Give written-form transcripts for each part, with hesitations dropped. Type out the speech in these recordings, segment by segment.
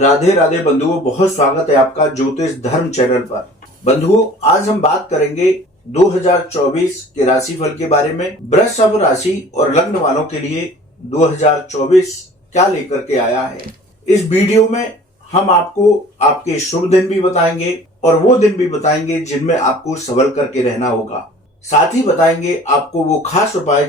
राधे राधे बंधुओं, बहुत स्वागत है आपका ज्योतिष धर्म चैनल पर। बंधुओं, आज हम बात करेंगे 2024 के राशिफल के बारे में। वृषभ राशि और लग्न वालों के लिए 2024 क्या लेकर के आया है। इस वीडियो में हम आपको आपके शुभ दिन भी बताएंगे और वो दिन भी बताएंगे जिनमें आपको संभल करके रहना होगा। साथ ही बताएंगे आपको वो खास उपाय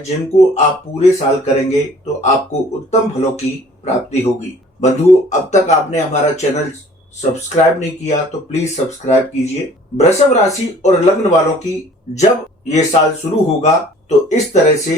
जिनको आप पूरे साल करेंगे तो आपको उत्तम फलों की प्राप्ति होगी। बंधुओं, अब तक आपने हमारा चैनल सब्सक्राइब नहीं किया तो प्लीज सब्सक्राइब कीजिए। वृषभ राशि और लग्न वालों की जब ये साल शुरू होगा तो इस तरह से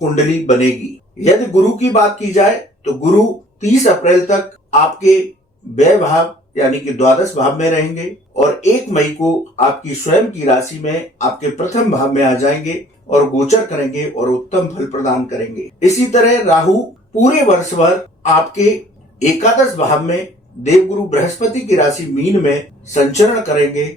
कुंडली बनेगी। यदि गुरु की बात की जाए तो गुरु 30 अप्रैल तक आपके व्यय भाव यानी कि द्वादश भाव में रहेंगे और 1 मई को आपकी स्वयं की राशि में आपके प्रथम भाव में आ जाएंगे और गोचर करेंगे और उत्तम फल प्रदान करेंगे। इसी तरह राहु पूरे वर्ष भर आपके एकादश भाव में देवगुरु बृहस्पति की राशि मीन में संचरण करेंगे।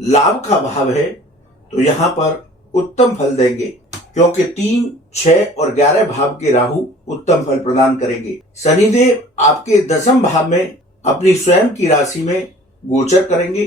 लाभ का भाव है तो यहाँ पर उत्तम फल देंगे क्योंकि 3, 6 और 11 भाव के राहु उत्तम फल प्रदान करेंगे। शनिदेव आपके 10वें भाव में अपनी स्वयं की राशि में गोचर करेंगे।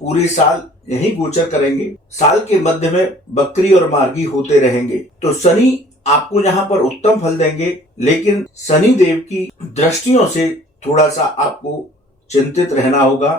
पूरे साल यही गोचर करेंगे। साल के मध्य में बकरी और मार्गी होते रहेंगे तो शनि आपको यहाँ पर उत्तम फल देंगे, लेकिन शनि देव की दृष्टियों से थोड़ा सा आपको चिंतित रहना होगा।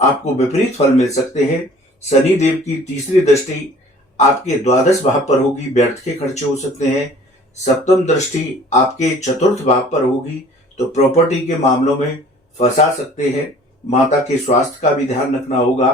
आपको विपरीत फल मिल सकते हैं। शनि देव की तीसरी दृष्टि आपके द्वादश भाव पर होगी, व्यर्थ के खर्चे हो सकते हैं। सप्तम दृष्टि आपके चतुर्थ भाव पर होगी तो प्रॉपर्टी के मामलों में फंसा सकते हैं। माता के स्वास्थ्य का भी ध्यान रखना होगा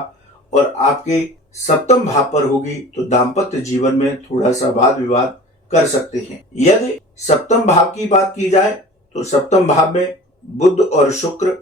और आपके सप्तम भाव पर होगी तो दाम्पत्य जीवन में थोड़ा सा वाद विवाद कर सकते हैं। यदि सप्तम भाव की बात की जाए तो सप्तम भाव में बुध और शुक्र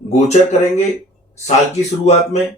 गोचर करेंगे साल की शुरुआत में।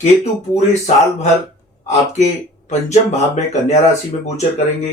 केतु पूरे साल भर आपके पंचम भाव में कन्या राशि में गोचर करेंगे।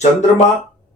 चंद्रमा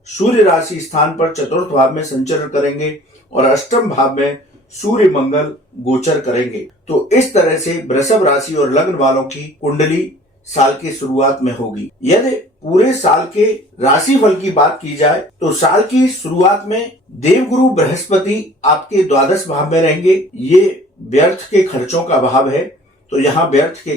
सूर्य राशि स्थान पर चतुर्थ भाव में संचरण करेंगे और अष्टम भाव में सूर्य मंगल गोचर करेंगे। तो इस तरह से वृषभ राशि और लग्न वालों की कुंडली साल के शुरुआत में होगी। यदि पूरे साल के राशिफल की बात की जाए तो साल की शुरुआत में देवगुरु बृहस्पति आपके द्वादश भाव में रहेंगे। ये व्यर्थ के खर्चों का भाव है तो यहाँ व्यर्थ के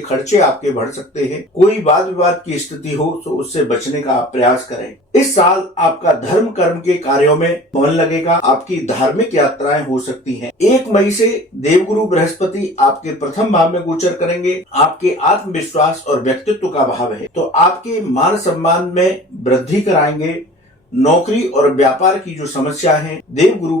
खर्चे आपके बढ़ सकते हैं। कोई वाद विवाद की स्थिति हो तो उससे बचने का आप प्रयास करें। इस साल आपका धर्म कर्म के कार्यों में मन लगेगा। आपकी धार्मिक यात्राएं हो सकती हैं। 1 मई से देवगुरु बृहस्पति आपके प्रथम भाव में गोचर करेंगे। आपके आत्मविश्वास और व्यक्तित्व का भाव है तो आपके मान सम्मान में वृद्धि कराएंगे। नौकरी और व्यापार की जो समस्या है, देवगुरु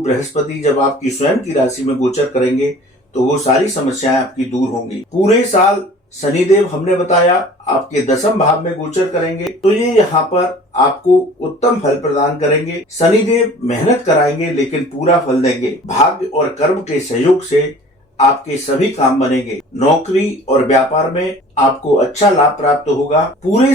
बृहस्पति जब आपकी स्वयं की राशि में गोचर करेंगे तो वो सारी समस्याएं आपकी दूर होंगी। पूरे साल शनिदेव हमने बताया आपके 10वें भाव में गोचर करेंगे तो ये यहाँ पर आपको उत्तम फल प्रदान करेंगे। शनिदेव मेहनत कराएंगे लेकिन पूरा फल देंगे। भाग्य और कर्म के सहयोग से आपके सभी काम बनेंगे। नौकरी और व्यापार में आपको अच्छा लाभ प्राप्त होगा। पूरे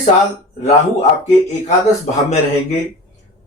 साल राहु आपके एकादश भाव में रहेंगे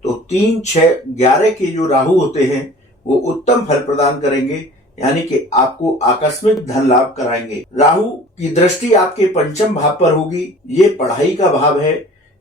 तो 3, 6, 11 के जो राहु होते हैं वो उत्तम फल प्रदान करेंगे, यानी कि आपको आकस्मिक धन लाभ कराएंगे। राहु की दृष्टि आपके पंचम भाव पर होगी। ये पढ़ाई का भाव है,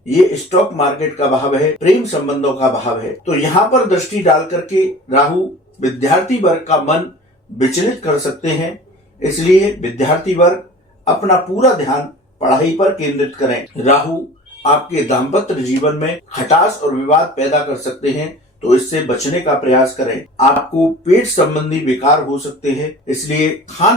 ये स्टॉक मार्केट का भाव है, प्रेम संबंधों का भाव है। तो यहाँ पर दृष्टि डाल करके राहु विद्यार्थी वर्ग का मन विचलित कर सकते हैं। इसलिए विद्यार्थी वर्ग अपना पूरा ध्यान पढ़ाई पर केंद्रित करें। राहु आपके दाम्पत्य जीवन में खटास और विवाद पैदा कर सकते हैं तो इससे बचने का प्रयास करें। आपको पेट संबंधी विकार हो सकते हैं, इसलिए खान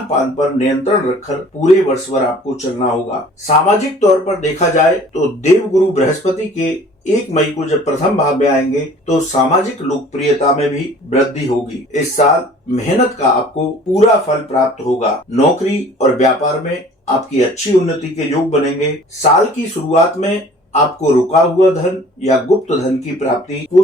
पान पर नियंत्रण रखकर पूरे वर्ष भर आपको चलना होगा। सामाजिक तौर पर देखा जाए तो देवगुरु बृहस्पति के 1 मई को जब प्रथम भाव में आएंगे तो सामाजिक लोकप्रियता में भी वृद्धि होगी। इस साल मेहनत का आपको पूरा फल प्राप्त होगा। नौकरी और व्यापार में आपकी अच्छी उन्नति के योग बनेंगे। साल की शुरुआत में आपको रुका हुआ धन या गुप्त धन की प्राप्ति हो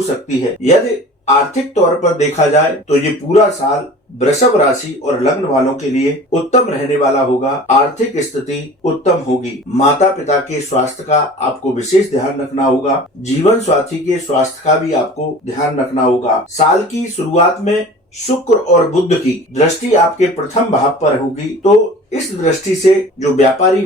सकती है। यदि आर्थिक तौर पर देखा जाए तो ये पूरा साल वृषभ राशि और लग्न वालों के लिए उत्तम रहने वाला होगा। आर्थिक स्थिति उत्तम होगी। माता पिता के स्वास्थ्य का आपको विशेष ध्यान रखना होगा। जीवन साथी के स्वास्थ्य का भी आपको ध्यान रखना होगा। साल की शुरुआत में शुक्र और बुध की दृष्टि आपके प्रथम भाव पर होगी, तो इस दृष्टि से जो व्यापारी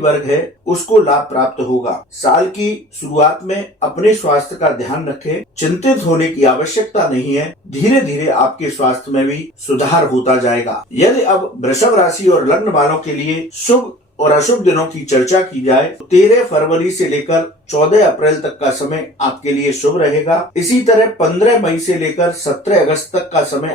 वर्ग है उसको लाभ प्राप्त होगा। साल की शुरुआत में अपने स्वास्थ्य का ध्यान रखें, चिंतित होने की आवश्यकता नहीं है। धीरे धीरे आपके स्वास्थ्य में भी सुधार होता जाएगा। यदि अब वृषभ राशि और लग्न वालों के लिए शुभ और अशुभ दिनों की चर्चा की जाए तो 13 फरवरी से लेकर 14 अप्रैल तक का समय आपके लिए शुभ रहेगा। इसी तरह 15 मई से लेकर 17 अगस्त तक का समय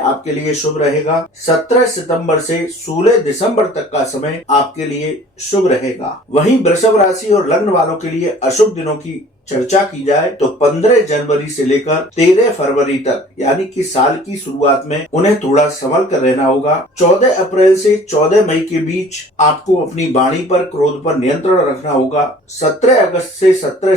आपके लिए शुभ रहेगा। 17 सितंबर से 16 दिसंबर तक का समय आपके लिए शुभ रहेगा। वहीं वृषभ राशि और लग्न वालों के लिए अशुभ दिनों की चर्चा की जाए तो 15 जनवरी से लेकर 13 फरवरी तक, यानी कि साल की शुरुआत में उन्हें थोड़ा संभल कर रहना होगा। 14 अप्रैल से 14 मई के बीच आपको अपनी वाणी पर, क्रोध पर नियंत्रण रखना होगा। 17 अगस्त से 17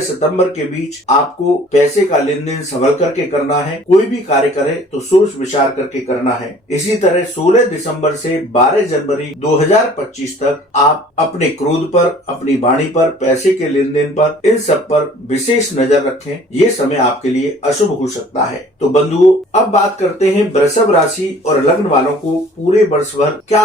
सितंबर के बीच आपको पैसे का लेन देन संभल करके करना है। कोई भी कार्य करे तो सोच विचार करके करना है। इसी तरह 16 दिसंबर से 12 जनवरी 2025 तक आप अपने क्रोध पर, अपनी वाणी पर, पैसे के लेन देन पर, इन सब पर विशेष नजर रखें। ये समय आपके लिए अशुभ हो सकता है। तो बंधुओं, अब बात करते हैं वृषभ राशि और लग्न वालों को पूरे वर्ष भर क्या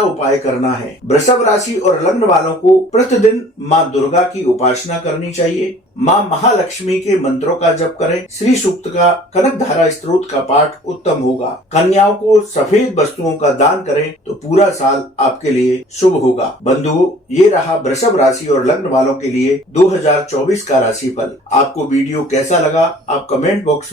उपाय करना है। वृषभ राशि और लग्न वालों को प्रतिदिन माँ दुर्गा की उपासना करनी चाहिए। माँ महालक्ष्मी के मंत्रों का जप करें। श्री सूक्त का, कनक धारा स्तोत्र का पाठ उत्तम होगा। कन्याओं को सफेद वस्तुओं का दान करें तो पूरा साल आपके लिए शुभ होगा। बंधुओं, ये रहा वृषभ राशि और लग्न वालों के लिए 2024 का राशिफल। आपको वीडियो कैसा लगा आप कमेंट बॉक्स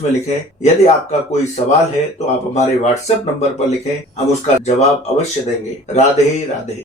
में लिखें। यदि आपका कोई सवाल है तो आप हमारे व्हाट्सएप नंबर पर लिखें, हम उसका जवाब अवश्य देंगे। राधे राधे।